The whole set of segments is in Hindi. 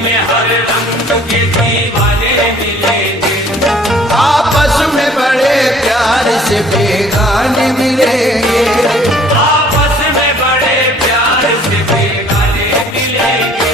में हर रंग के दीवाने मिलेंगे, आपस में बड़े प्यार से बेगाने मिलेंगे, आपस में बड़े प्यार से बेगाने मिलेंगे,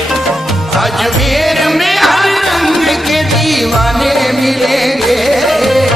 अजमेर में हर रंग के दीवाने मिलेंगे,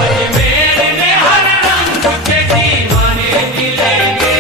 अजमेर में हर रंग के दीवाने मिलेंगे,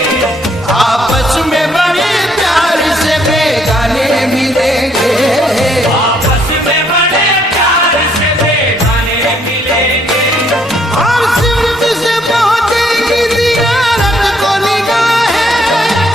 आपस में बड़े प्यार से बेगाने मिलेंगे, आपस में बड़े प्यार से बेगाने मिलेंगे, हर सिमत से पहुंचेगी जियारत को निगाहें,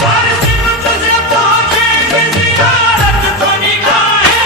हर सिमत से पहुंचेगी जियारत को निगाहें,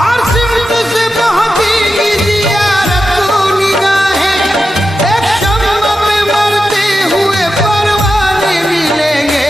हर सिमत से पहुंचेगी जियारत को निगाहें, एक शम्मा पे मरते हुए परवाने मिलेंगे,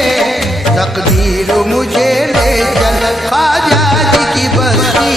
तकदीर मुझे ले चल ख्वाजा जी की बस्ती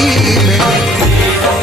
में,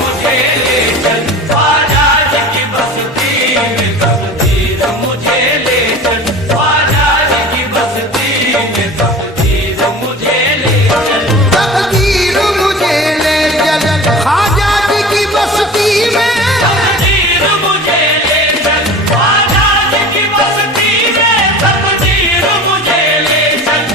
मुझे ले चल ख्वाजा जी की बस्ती में, तकदीर मुझे ले चल ख्वाजा जी की बस्ती में, तकदीर मुझे ले चल, तकदीर मुझे ले चल ख्वाजा जी की बस्ती में, तकदीर मुझे ले चल ख्वाजा जी की बस्ती में, तकदीर मुझे ले चल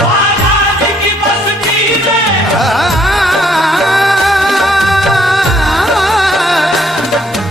ख्वाजा जी की बस्ती में।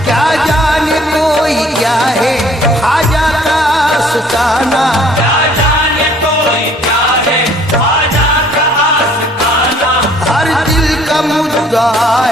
क्या जाने कोई क्या है ख्वाजा का आस्ताना, क्या जाने कोई क्या है ख्वाजा का आस्ताना, हर दिल का मुद्दा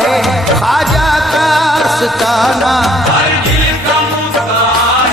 है ख्वाजा का आस्ताना, हर दिल का मुद्दा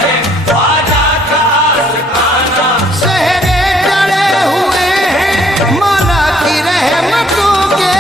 है ख्वाजा का आस्ताना, सहरे चढ़े हुए हैं मौला की रहमतों के,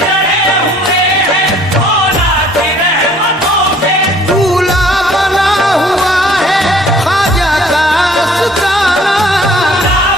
चढ़े हुए हैं मौला की रहमतों के, दूल्हा बना हुआ है ख्वाजा का आस्ताना,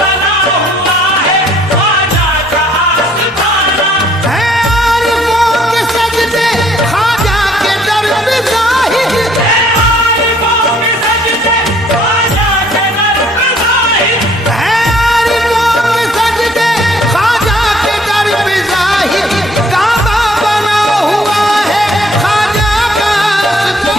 बना हुआ है ख्वाजा का आस्ताना, है आरिफों के सजदे ख्वाजा के दर पे ज़ाहिर,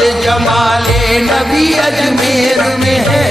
अक्स जमाले नबी अजमेर में है।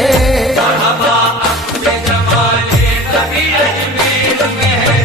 मरहबा अक्स जमाले नबी अजमेर में है।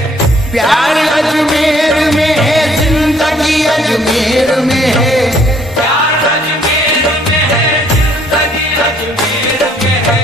प्यार अजमेर में है, जिंदगी अजमेर में है। प्यार अजमेर में है, जिंदगी अजमेर में है।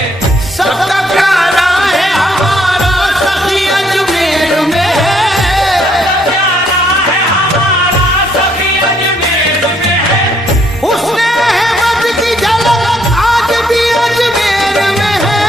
सबका प्यारा है हमारा सखी अजमेर में है। प्यारा है हमारा सभी अजमेर में है। हुस्न अहमद की झलक आज भी अजमेर में है।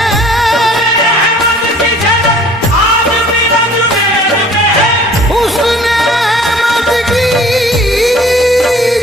अहमद की झलक आज भी अजमेर में है। हुस्न अहमद की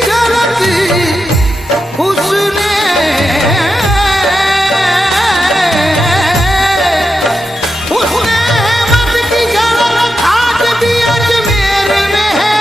झलक, हुस्न अहमद की झलक आज भी अजमेर में है।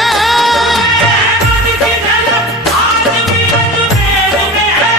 अहमद की झलक आज भी अजमेर में है।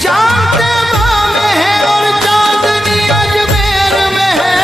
चांद माँ में है और चांदनी अजमेर में है।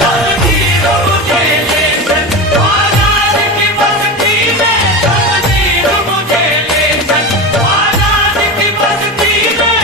तकदीर मुझे ले चल आजाद की बस्ती में। तकदीर मुझे ले चल आजाद की बस्ती में।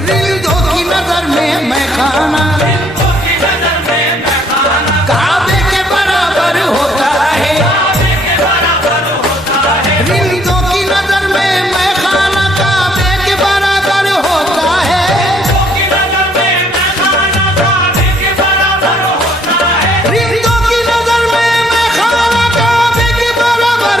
रिंदों की नजर में मैं खाना जिनको की नजर में मैं खाना काबे के बराबर होता है। काबे के बराबर होता है। रिंदों की नजर में मैं खाना काबे के बराबर होता है। जिनको की नजर में मैं खाना काबे के बराबर होता है। रिंदों की नजर में मैं खाना काबे के बराबर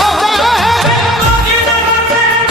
होता है। जिनको की नजर में मैं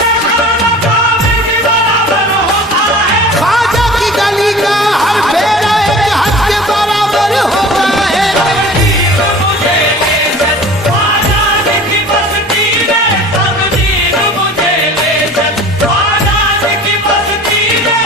खाना काबे के बराबर होता है। ख्वाजा की गली का हर फेरा एक हज के बराबर होता है। तकदीर मुझे ले चल आजाद की बस्ती में। तकदीर मुझे ले चल आजाद की बस्ती में।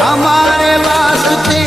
हमारे वास्ते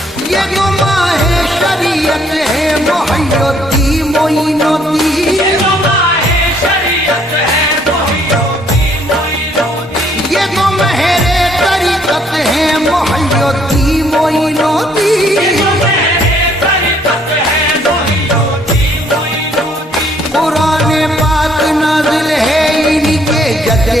ये जो माहे शरीयत है मोहय्यती मोइनोती। जो माहे शरीयत है मोहियोती मोइनोती। ये जो महरे तरीकत है मोहय्यती मोइनोती। जो मेरे तरीकत है मोहियोती मोइनोती। कुरान पाक नाज़िल है इनके जदे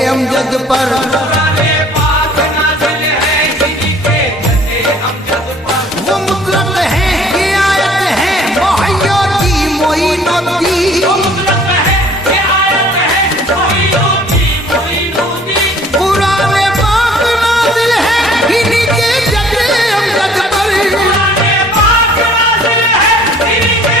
अमजद पर। पुराने पाक नाज़िल है जिनके जदे अमजद पर। वो मुतलक है ये आयत है मोहय्यती मोइनोती। मुतलक है ये आयत है मोहियोती मोइनोती। कुरान पाक नाज़िल है इनके जदे अमजद पर। पुराने पाक नाज़िल है जिनके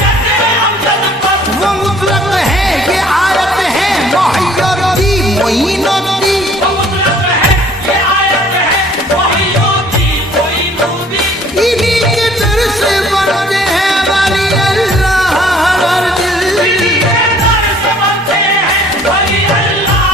जदे अमजद पर। वो मुतलक है ये आयत है मोहय्यती मोइनोती। मुतलक है ये आयत है मोहियोती मोइनोती। इन्हीं के दर से बनते हैं वाली अल्लाह हर दिल। के दर से बनते हैं वली अल्लाह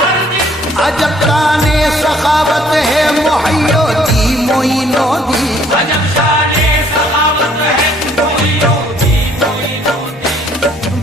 हर दिन। अजब ताने सखावत है मोहय्यती मोइनोती। अजब शाने सखावत है मोहियोती मोइनोती।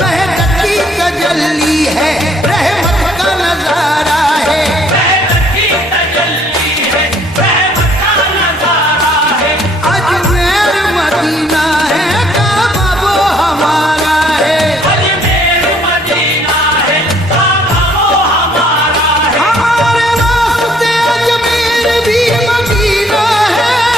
मेहनत की तजल्ली है रहमत का नजारा है। मेहनत की तजल्ली है रहमत का नजारा है। अजमेर मदीना है काबा वो हमारा है। अजमेर मदीना है काबा वो हमारा है। हमारे वास्ते अजमेर भी मदीना है।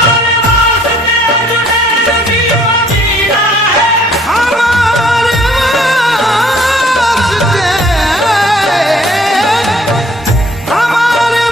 हमारे वास्ते अजमेर भी मदीना है। हमारे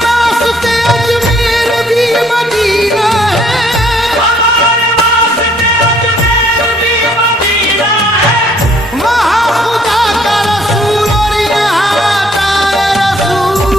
वास्ते अजमेर भी मदीना है। हमारे वास्ते अजमेर भी मदीना है। वहाँ खुदा का रसूल और यहाँ आता है रसूल।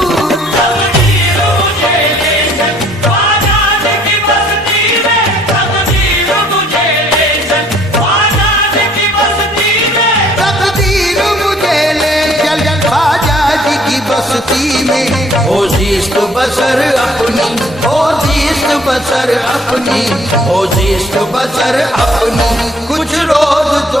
तकदीर मुझे ले चल आजाद की बस्ती में। तकदीर मुझे ले चल आजाद की बस्ती में। तकदीर मुझे ले चल ख्वाजा जी की बस्ती में। हो जीस्त बसर अपनी, हो जीस्त बसर अपनी, हो जीस्त बसर अपनी कुछ रोज तो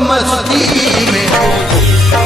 मस्ती में।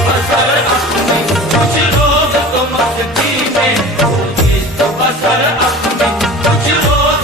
बसर अपनी कुछ रोज तो मस्ती में। बसर अपनी कुछ रोज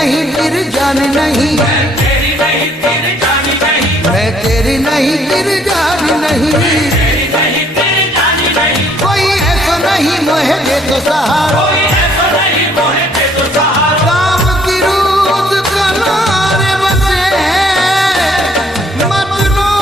नहीं फिर जान नहीं, मैं तेरी नहीं फिर जानी नहीं, मैं तेरी नहीं फिर जान नहीं, तेरी नहीं फिर जानी नहीं, कोई ऐसा नहीं मोहे दे तो सहारा, कोई ऐसा नहीं मोहे दे तो सहारा, काम की रोज किनारे बसे मतनों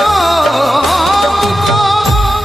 को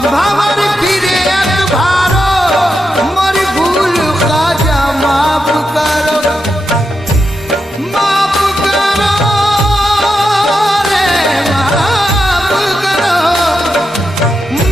भंवर फिरे अखबारो, मोरी भूल ख्वाजा माफ करो, माफ करो रे माफ करो,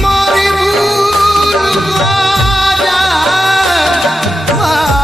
मोरी भूल ख्वाजा माफ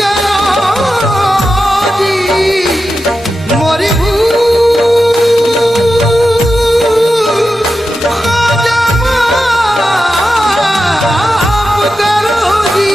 करो जी, मोरी भूल ख्वाजा माफ करो जी,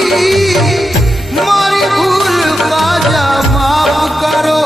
मोरी भूल ख्वाजा माफ करो,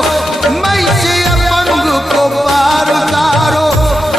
मैं से अपंग को पार उतारो,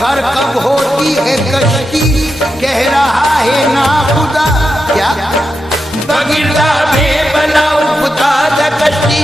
घर कब होती है कश्ती कह रहा है ना खुदा, क्या बगिरदा बेबला उफताद कश्ती,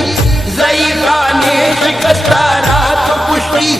ज़ईफ़ा ने शिकस्ता रात पुश्ती,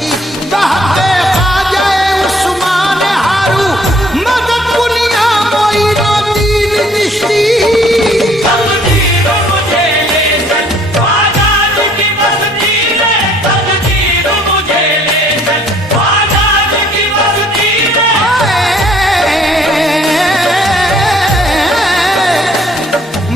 कहते ख्वाजा उस्मान हारू, मदद कुनिया मोइनुद्दीन चिश्ती। तकदीर मुझे ले चल ख्वाजा जी की बस्ती में, तकदीर मुझे ले चल ख्वाजा जी की बस्ती में,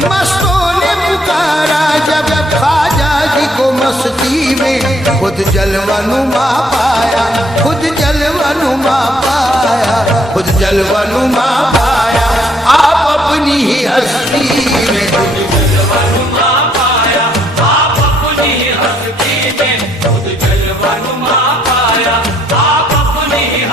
मस्तों ने पुकारा जब ख्वाजा जी को मस्ती में, खुद जलवानुमा पाया, खुद जलवानुमा पाया, खुद जलवानुमा पाया, आप अपनी ही हस्ती में, जलवानुमा पाया आप अपनी हस्ती में, खुद जलवानुमा पाया आप अपनी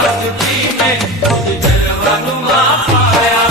हस्ती में, खुद जलवानुमा पाया।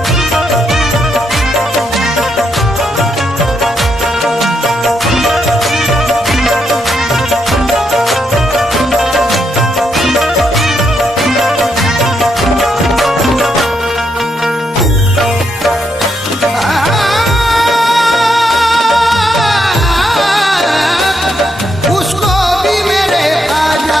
उसको भी मेरे ख्वाजा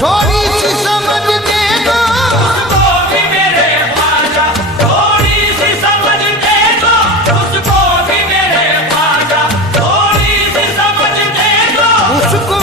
थोड़ी सी समझ दे दो, उसको भी मेरे ख्वाजा थोड़ी सी समझ दे दो, उसको भी मेरे ख्वाजा थोड़ी सी समझ दे दो, उसको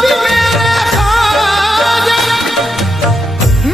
भी मेरे ख्वाजा,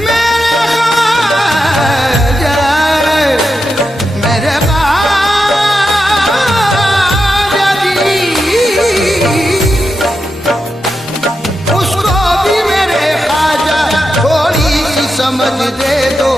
मेरे ख्वाजा, मेरे ख्वाजा जी, उसको भी मेरे ख्वाजा थोड़ी सी समझ दे दो,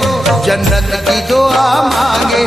जन्नत की दुआ मांगे,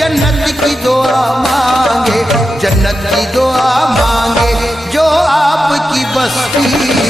जन्नत की दुआ मांगे, जन्नत की दुआ मांगे, जो आपकी बस्ती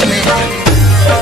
में,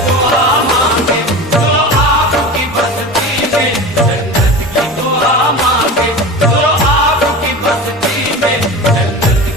दुआ मांगे जो आपकी बस्ती में, जन्नत की दुआ मांगे जो आपकी बस्ती में, जन्नत की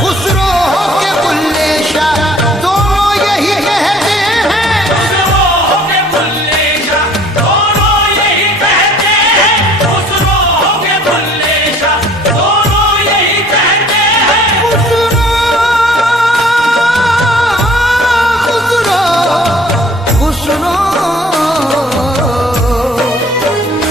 खुसरो के बुल्ले शाह दोनों यही कहते हैं, खुसरो के बुल्ले शाह दोनों यही कहते हैं, खुसरो के बुल्ले शाह दोनों यही कहते हैं, खुसरो, खुसरो, खुसरो,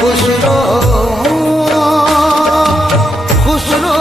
खुसरो, खुसरो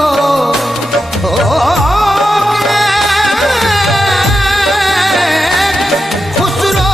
खुसरो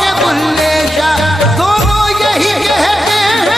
के बुल्ले शाह दोनों यही कहते हैं,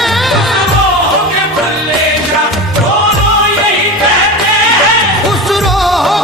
खुसरो के बुल्ले शाह दोनों यही कहते हैं, खुसरो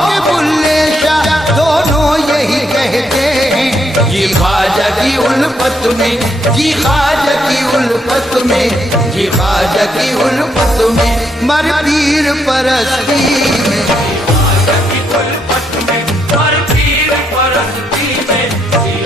के बुल्ले शाह दोनों यही कहते हैं, जी ख्वाजा की उल्फत में, जी ख्वाजा की उल्फत में, जी ख्वाजा की उल्फत में, मर पीर परस्ती में, ख्वाजा की उल्फत में, हर पीर परस्ती में,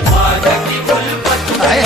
ख्वाजा की उल्फत में,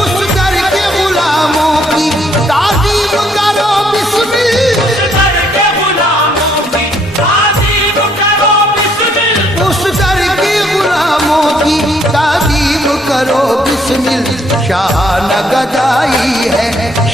उस दर के गुलामों की ताज़ीम करो बिस्मिल, उस दर के गुलामों की ताज़ीम करो बिस्मिल, उस दर के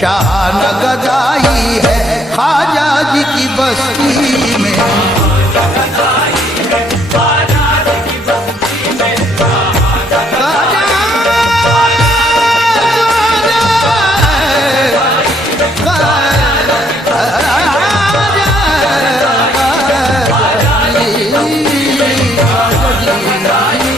शाहाना गदाई है ख्वाजा जी की बस्ती में।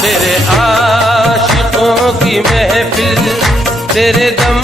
तेरे आशिकों की महफिल तेरे दम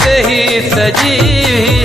से ही सजी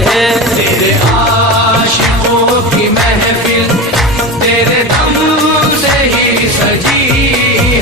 है। तेरे आशिकों की महफिल तेरे दम से ही सजी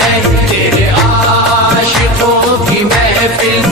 है। तेरे आशिकों की महफिल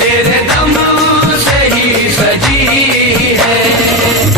तेरे दम से ही सजी है।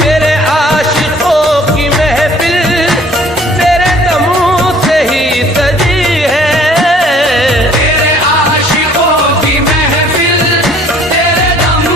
तेरे आशिकों की महफिल तेरे दम से ही सजी है। तेरे आशिकों की महफिल तेरे दम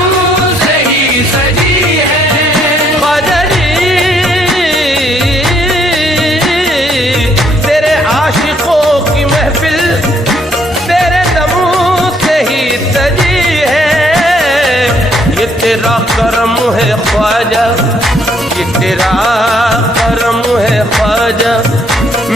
से ही सजी है। ख्वाजा जी तेरे आशिकों की महफिल तेरे दम से ही सजी है। ये तेरा करम है ख्वाजा, ये तेरा करम है ख्वाजा,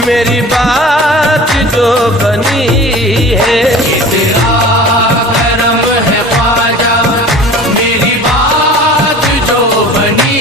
मेरी बात जो बनी है। ये तेरा करम है ख्वाजा, मेरी बात जो बनी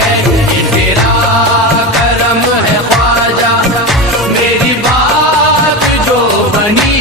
है। ये तेरा करम है ख्वाजा, मेरी बात जो बनी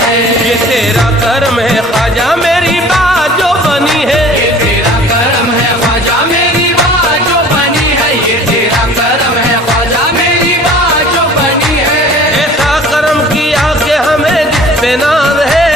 है। ये तेरा करम है ख्वाजा, मेरी बात जो बनी है। ये तेरा करम है ख्वाजा, मेरी बात जो बनी है। ये तेरा करम है ख्वाजा, मेरी बात जो बनी है। ऐसा करम किया कि हमें जिस पे नाज है।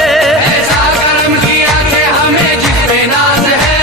ऐसा करम किया कि हमें जिस पे नाज है।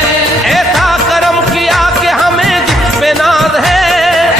ऐसा करम किया कि हमें जिस पे नाज है।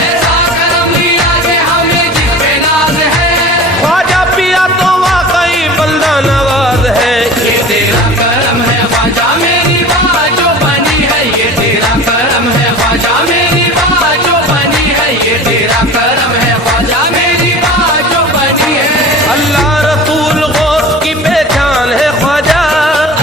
ऐसा करम किया कि हमें जिस पे नाज है। ख्वाजा पिया तो वाकई बंदा नवाज है। ये तेरा करम है ख्वाजा, मेरी बात जो बनी है। ये तेरा करम है ख्वाजा, मेरी बात जो बनी है। ये तेरा करम है ख्वाजा, मेरी बात जो बनी है। अल्लाह रसूल गौस की पहचान है ख्वाजा,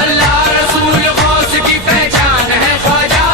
अल्लाह रसूल गौस की पहचान है ख्वाजा।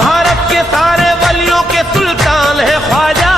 भारत के सारे वलियों के सुल्तान है ख्वाजा।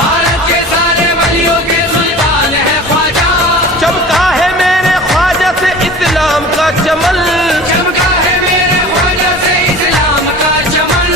भारत के सारे वलियों के सुल्तान है ख्वाजा। चमका है मेरे ख्वाजा से इस्लाम का चमन, चमका है मेरे ख्वाजा से इस्लाम का चमन।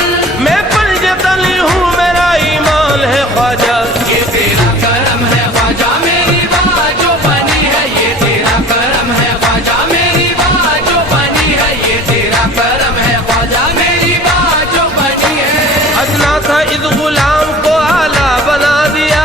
मैं पंजे तली हूँ मेरा ईमान है ख्वाजा। ये तेरा करम है ख्वाजा, मेरी बात जो बनी है। ये तेरा करम है ख्वाजा, मेरी बात जो बनी है। ये तेरा करम है ख्वाजा, मेरी बात जो बनी है। अदना था इस गुलाम को आला बना दिया।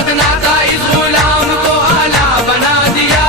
अदना था इस गुलाम को आला बना दिया।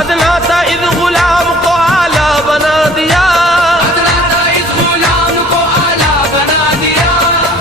अदना था इस गुलाम को आला बना दिया। अदना था इस गुलाम को आला बना दिया।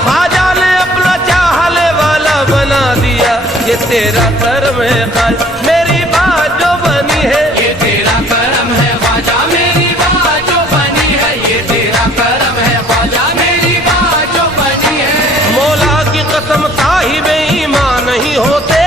ख्वाजा ने अपना चाहले वाला बना दिया। ये तेरा करम है ख्वाजा, मेरी बात जो बनी है। ये तेरा करम है ख्वाजा, मेरी बात जो बनी है। ये तेरा करम है ख्वाजा, मेरी बात जो बनी है। मौला की कसम साहिब ईमान नहीं होते।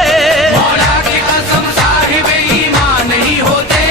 मौला की कसम साहिब ईमान नहीं होते।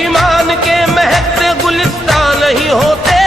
ईमान के महकते गुलिस्तान नहीं होते।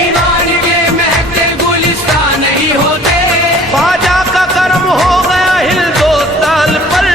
ईमान के महकते गुलिस्तान नहीं होते। ख्वाजा का करम हो गया हिंदुस्तान पर।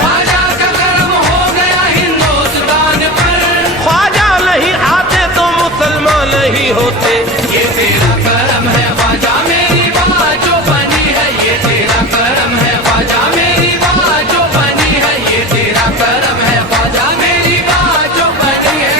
ख्वाजा का करम हो गया हिंदुस्तान पर। ख्वाजा नहीं आते तो मुसलमान नहीं होते। ये तेरा करम है ख्वाजा, मेरी बात जो बनी है। ये तेरा करम है ख्वाजा, मेरी बात जो बनी है। ये तेरा करम है ख्वाजा, मेरी बात जो बनी है।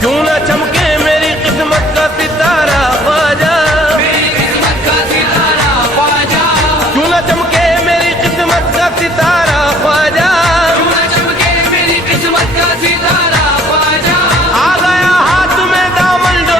क्यों न चमके मेरी किस्मत का सितारा ख्वाजा, मेरी किस्मत का सितारा ख्वाजा। क्यों न चमके मेरी किस्मत का सितारा ख्वाजा। क्यों न चमके मेरी किस्मत का सितारा ख्वाजा। आ गया हाथ में दामन जो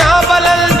ना बदल